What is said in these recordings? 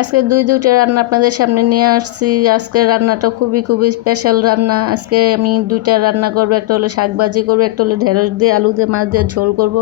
আজকে দুইটা রান্না আপনাদের সামনে নিয়ে আসছি। আজকের রান্নাটা খুবই স্পেশাল রান্না। আজকে আমি দুইটা রান্না করব, একটা হলো শাক ভাজি করবো, একটা হলো ঢেঁড়স দিয়ে আলু দিয়ে মাছ দিয়ে ঝোল করব।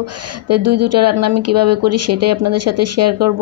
তো দুইটা রান্না আমি কিভাবে করি সেটাই আপনাদের সাথে শেয়ার করব।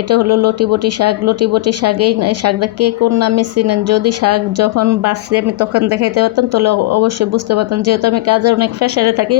এটা হলো লটিবটি শাক। লটিবটি শাকেই শাকটা কে কোন নামে চিনেন, যদি শাক যখন বাঁচছি আমি তখন দেখাইতে পারতাম তাহলে অবশ্যই বুঝতে পারতাম, যেহেতু আমি কাজের অনেক প্রেশারে থাকি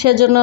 সেজন্য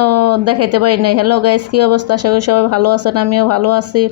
দেখাইতে পারি নাই। হ্যালো গাইস, কী অবস্থা? আশা করি সবাই ভালো আছেন, আমিও ভালো আছি।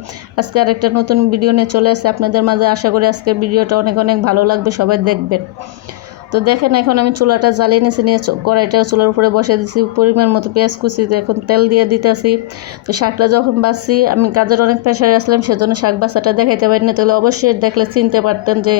আজকে আরেকটা নতুন ভিডিও নিয়ে চলে আসছে আপনাদের মাঝে। আশা করি আজকের ভিডিওটা অনেক ভালো লাগবে, সবাই দেখবেন। তো দেখেন, এখন আমি চুলাটা জ্বালিয়ে নিয়ে কড়াইটা চুলার উপরে বসে দিছি, পরিমাণ মতো পেঁয়াজ কুচি, এখন তেল দিয়ে দিতেছি। তো শাকটা যখন বাঁচছি, আমি কাজের অনেক প্রেশারে আসলাম সেজন্য শাক বাচ্চাটা দেখাইতে পারি না, তাহলে অবশ্যই দেখলে চিনতে পারতেন যে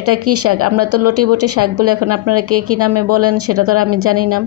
এটা কী শাক। আমরা তো লটিবটি শাক বলে, এখন আপনারা কে কী নামে বলেন সেটা তো আমি জানি না।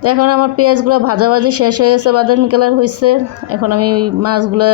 তো এখন আমার পেঁয়াজগুলো ভাজাভাজি শেষ হয়ে গেছে, বাদামি কালার হয়েছে। এখন আমি ওই মাছগুলো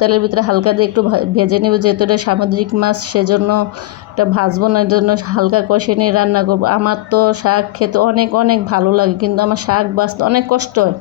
তেলের ভিতরে হালকা দিয়ে একটু ভেজে নেব, যেহেতু এটা সামুদ্রিক মাছ সেজন্য এটা ভাজবো না, এর জন্য হালকা কষে নিয়ে রান্না করবো। আমার তো শাক খেতে অনেক ভালো লাগে, কিন্তু আমার শাক বাছতে অনেক কষ্ট হয়।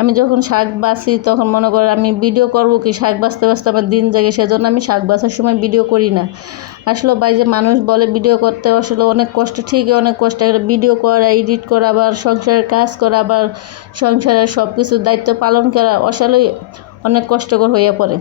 আমি যখন শাক বাছি তখন মনে করেন আমি ভিডিও করব কি, শাক বাছতে আমার দিন জাগে, সেজন্য আমি শাক বাছার সময় ভিডিও করি না। আসলে ভাই, যে মানুষ বলে ভিডিও করতে, আসলে অনেক কষ্ট, ঠিকই অনেক কষ্ট। ভিডিও করা, এডিট করা, আবার সংসারের কাজ করা, আবার সংসারের সব কিছুর দায়িত্ব পালন করা আসলেই অনেক কষ্টকর হয়ে পড়ে।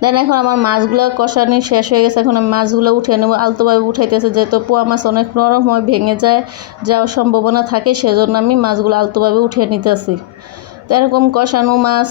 দেন এখন আমার মাছগুলো কষানি শেষ হয়ে গেছে, এখন আমি মাছগুলো উঠে নেবো। আলতোভাবে উঠাইতেছে, যেহেতু পোয়া মাছ অনেক নরম হয়, ভেঙে যাওয়ার সম্ভাবনা থাকে, সেজন্য আমি মাছগুলো আলতোভাবে উঠিয়ে নিতেছি। তো এরকম কষানো মাছ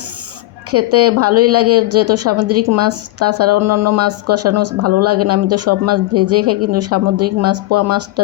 খেতে ভালোই লাগে, যেহেতু সামুদ্রিক মাছ। তাছাড়া অন্যান্য মাছ কষানো ভালো লাগে না, আমি তো সব মাছ ভেজে খাই, কিন্তু সামুদ্রিক মাছ পোয়া মাছটা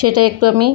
সেটা একটু আমি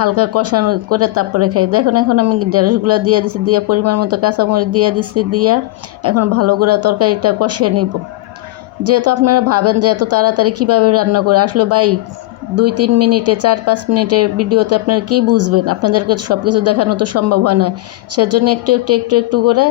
হালকা কষানো করে তারপরে খাই। দেখুন, এখন আমি ঢেঁড়সগুলো দিয়ে দিছি, দিয়ে পরিমাণ মতো কাঁচামরিচ দিয়ে দিছি, দিয়ে এখন ভালো করে তরকারিটা কষিয়ে নিব। যেহেতু আপনারা ভাবেন যে এত তাড়াতাড়ি কীভাবে রান্না করে, আসলে ভাই 2-3 মিনিটে 4-5 মিনিটের ভিডিওতে আপনারা কী বুঝবেন? আপনাদেরকে সব কিছু দেখানো তো সম্ভব হয় না, সেজন্য একটু করে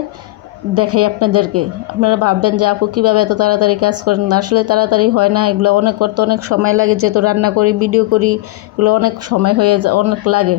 দেখাই আপনাদেরকে। আপনারা ভাববেন যে আপু কীভাবে এত তাড়াতাড়ি কাজ করেন, আসলে তাড়াতাড়ি হয় না, এগুলো অনেক করতে অনেক সময় লাগে, যেহেতু রান্না করি, ভিডিও করি, এগুলো অনেক সময় হয়ে যায়, অনেক লাগে।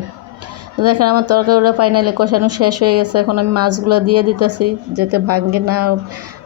দেখেন, আমার তরকারিটা ফাইনালি কষানো শেষ হয়ে গেছে। এখন আমি মাছগুলো দিয়ে দিতেছি, যাতে ভাঙে না,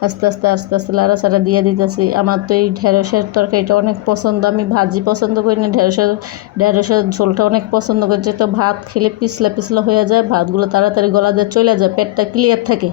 আস্তে আস্তে লাড়াচাড়া দিয়ে দিতেছি। আমার তো এই ঢেঁড়সের তরকারিটা অনেক পছন্দ, আমি ভাজি পছন্দ করি না, ঢেঁড়সের ঝোলটা অনেক পছন্দ করি, যেহেতু ভাত খেলে পিছলা হয়ে যায়, ভাতগুলো তাড়াতাড়ি গলা দিয়ে চলে যায়, পেটটা ক্লিয়ার থাকে,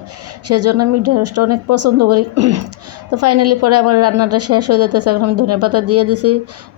সেজন্য আমি ঢেঁড়সটা অনেক পছন্দ করি। তো ফাইনালি পরে আমার রান্নাটা শেষ হয়ে যেতেছে, এখন আমি ধনেপাতা দিয়ে দিছি।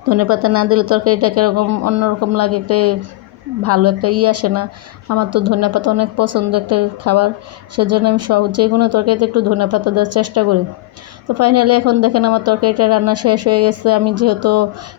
ধনেপাতা না দিলে তরকারিটা কীরকম অন্যরকম লাগে, ভালো একটা আসে না। আমার তো ধনেপাতা অনেক পছন্দ একটা খাবার, সেজন্য আমি যে কোনো তরকারিতে একটু ধনেপাতা দেওয়ার চেষ্টা করি। তো ফাইনালি এখন দেখেন আমার তরকারিটা রান্না শেষ হয়ে গেছে। আমি যেহেতু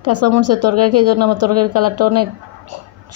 কাঁচামরিচের তরকারি খেয়ে, জন্য আমার তরকারির কালারটা অনেক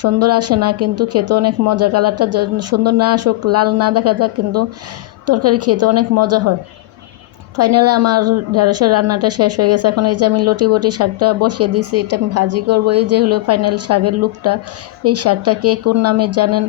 সুন্দর আসে না, কিন্তু খেতে অনেক মজা। কালারটা সুন্দর না আসুক, লাল না দেখা যাক, কিন্তু তরকারি খেতে অনেক মজা হয়। ফাইনালি আমার ঢেঁড়সের রান্নাটা শেষ হয়ে গেছে। এখন এই যে আমি লটিবটি শাকটা বসিয়ে দিয়েছি, এটা আমি ভাজি করবো। এই যে হলো ফাইনাল শাকের লুকটা। এই শাকটা কে কোন নামে জানেন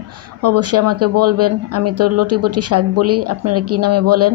অবশ্যই আমাকে বলবেন। আমি তো লটিবটি শাক বলি, আপনারা কী নামে বলেন।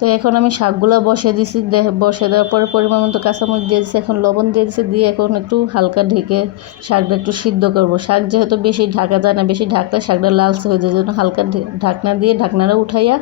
তো এখন আমি শাকগুলো বসিয়ে দিয়েছি, বসিয়ে দেওয়ার পরে পরিমাণ মতো কাঁচামরিচ দিয়ে দিচ্ছি, এখন লবণ দিয়ে দিচ্ছি, দিয়ে এখন একটু হালকা ঢেকে শাকটা একটু সিদ্ধ করবো। শাক যেহেতু বেশি ঢাকা যায় না, বেশি ঢাকলে শাকটা লালচে হয়ে যায়, জন্য হালকা ঢাকনা দিয়ে ঢাকনাটা উঠাইয়া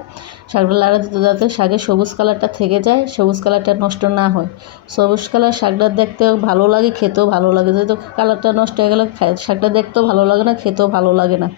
শাকটা লাড়া দিতে, যাতে শাকের সবুজ কালারটা থেকে যায়, সবুজ কালারটা নষ্ট না হয়। সবুজ কালার শাকটা দেখতেও ভালো লাগে, খেতেও ভালো লাগে, যেহেতু কালারটা নষ্ট হয়ে গেলে শাকটা দেখতেও ভালো লাগে না, খেতেও ভালো লাগে না।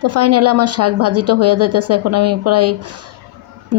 তো ফাইনালি আমার শাক ভাজিটা হয়ে যাইতেছে, এখন আমি প্রায়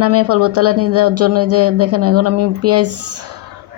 নামিয়ে ফেলবো তেলে নিয়ে যাওয়ার জন্য। যে দেখেন, এখন আমি পেঁয়াজ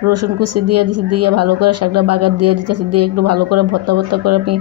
রসুন কুচি দিয়ে দিচ্ছি, দিয়ে ভালো করে শাকটা বাগার দিয়ে দিতেছি, দিয়ে একটু ভালো করে ভর্তা করে আমি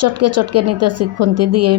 চটকে নিতেছি খুন্তি দিয়ে।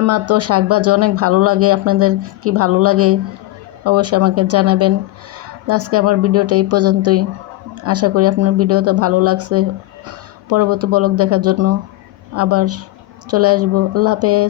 আমার তো শাক ভাজি অনেক ভালো লাগে, আপনাদের কি ভালো লাগে অবশ্যই আমাকে জানাবেন। আজকে আমার ভিডিওটা এই পর্যন্তই। আশা করি আপনার ভিডিওটা ভালো লাগছে। পরবর্তী ব্লগ দেখার জন্য আবার চলে আসবো। আল্লাহ হাফেজ।